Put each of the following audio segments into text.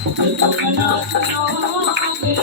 तुम ना सुनोगे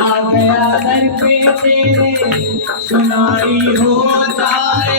आ गया दर पे तेरे सुनाई हो जाए,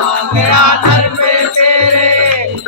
आ गया दर पे तेरे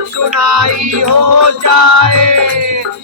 सुनाई हो जाए।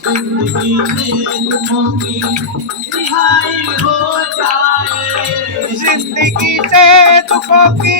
जिंदगी से दुखों की रिहाई हो जाए, जिंदगी से दुखों की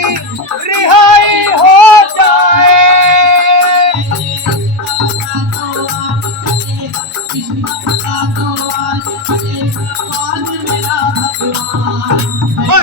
रिहाई हो जाए।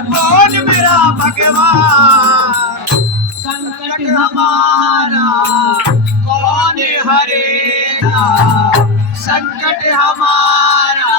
कौन मेरा भगवान, संकट हमारा कौन हरेगा, संकट हमारा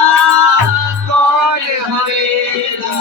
कौन हरेगा।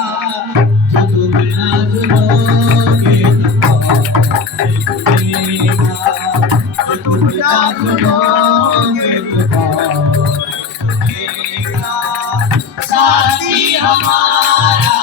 जो तुम ना सुनोगे तो कौन सुनेगा, जो तुम ना सुनोगे तो कौन सुनेगा। साथी हमारा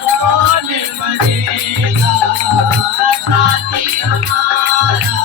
कौन बनेगा, साथी हमारा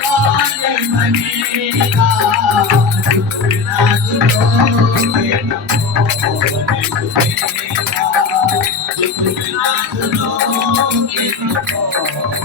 कौन बनेगा। जो तुम ना सुनोगे तो कौन सुनेगा, जो तुम ना सुनोगे तो कौन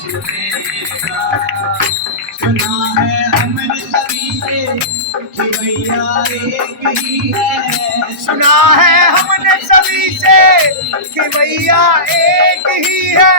सुनेगा। सुना है हमने सभी से कि भैया एक ही है, सुना है हमने सभी से कि भैया एक ही है।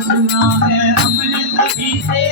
सुना है हमने सभी से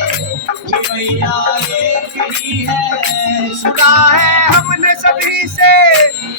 कि भैया एक ही है, सुना है हमने सभी से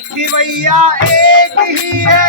कि भैया एक ही है।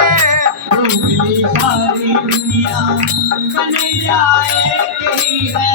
मिली सारी दुनिया कन्हैया एक ही है,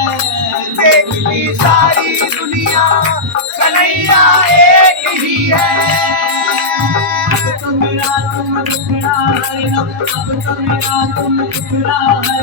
देख ली सारी दुनिया कन्हैया एक ही है। अब तो मेरा तुम टुकड़ा है, अब तो मेरा तुम टुकड़ा है।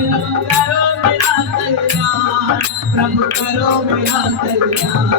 करो मेरा कल्याण प्रभु, करो मेरा कल्याण।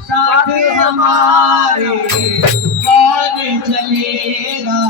साथ हमारे कौन चलेगा,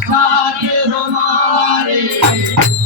साथ हमारे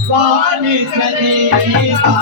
कौन चलेगा।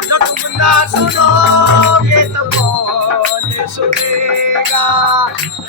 जो तुम ना सुनोगे तो कौन सुनेगा,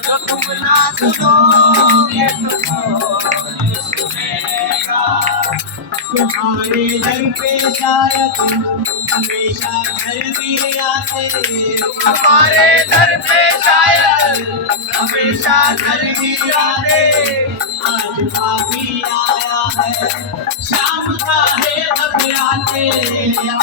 जो तुम ना सुनोगे तो कौन सुनेगा। तुम्हारे दर पे शायद हमेशा घर भी आते, हमारे दर पे शायद हमेशा घर भी आते। आज पापी आया है शाम का है घबराते,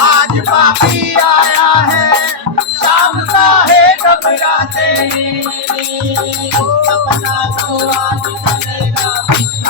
आज पापी आया है शाम का है घबराते। पता तो आज चलेगा,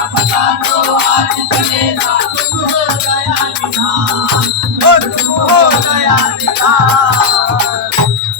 पता तो आज चलेगा। तुम हो गया निधान, तुम हो गया निधान।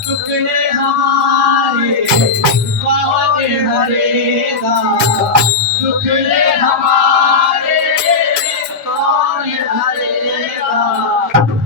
टुकड़े हमारे कौन हरेगा, टुकड़े हमारे कौन हरेगा।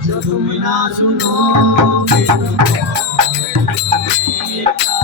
जो तुम ना सुनोगे तो कौन सुनेगा,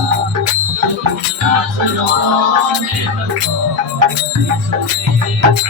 जो तुम ना सुनोगे तो कौन सुनेगा।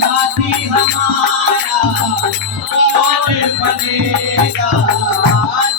साथी हमारा कौन बनेगा,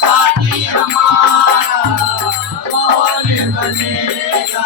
साथी हमारा कौन बनेगा।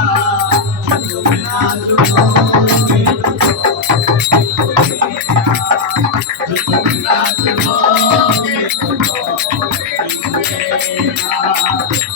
जो तुम ना सुनोगे तो कौन सुनेगा, जो तुम ना सुनोगे तो कौन सुनेगा।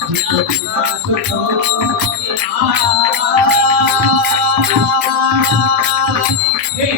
जो तुम ना सुनोगे हे